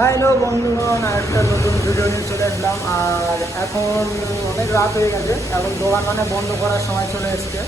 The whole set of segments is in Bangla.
হ্যালো বন্ধুগণ, একটা নতুন ভিডিও নিয়ে চলে আসলাম। আর এখন অনেক রাত হয়ে গেছে, এখন দোকান বন্ধ করার সময় চলে এসছে।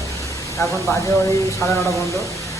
এখন বাজে ওই 9:30 বন্ধ।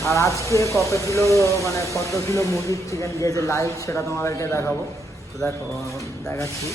আর আজকে কত কিলো মুরগির চিকেন গিয়েছে লাইভ, সেটা তোমাদেরকে দেখাবো। তো দেখো, দেখাচ্ছি।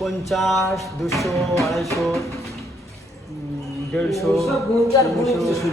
50, 200, 250, 150, 300,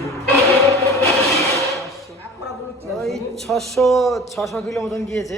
ওই 600 কিলো মতন গিয়েছে।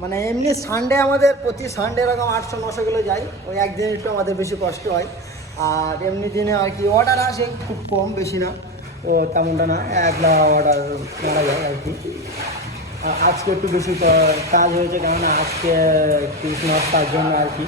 মানে এমনি সানডে আমাদের প্রতি সানডে এরকম 800-900 কিলো যায়। ওই একদিন একটু আমাদের বেশি কষ্ট হয়। আর এমনি দিনে আর কি অর্ডার আসে খুব কম, বেশি না। ও তেমনটা না, একলা অর্ডার মারা যায় আর কি। আজকে একটু বেশি কাজ হয়েছে, কেননা আজকে ক্রিসমাস, তার জন্য আর কি।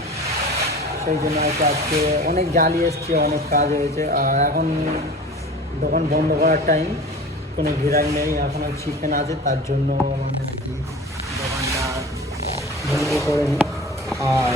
সেই জন্য আর কি আজকে অনেক জালি এসছে, অনেক কাজ হয়েছে। আর এখন দোকান বন্ধ করার টাইম, কোনো ভিড়াই নেই। এখনও চিকেন আছে, তার জন্য আর কি দোকানটা বন্ধ করে নিই। আর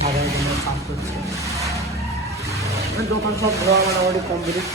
খাবার জন্য কাজ করছে, দোকান সব ধোয়া মোটামুটি কমপ্লিট।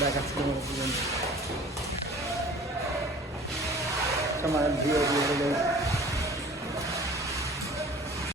দেখাচ্ছি আমার ভিডিও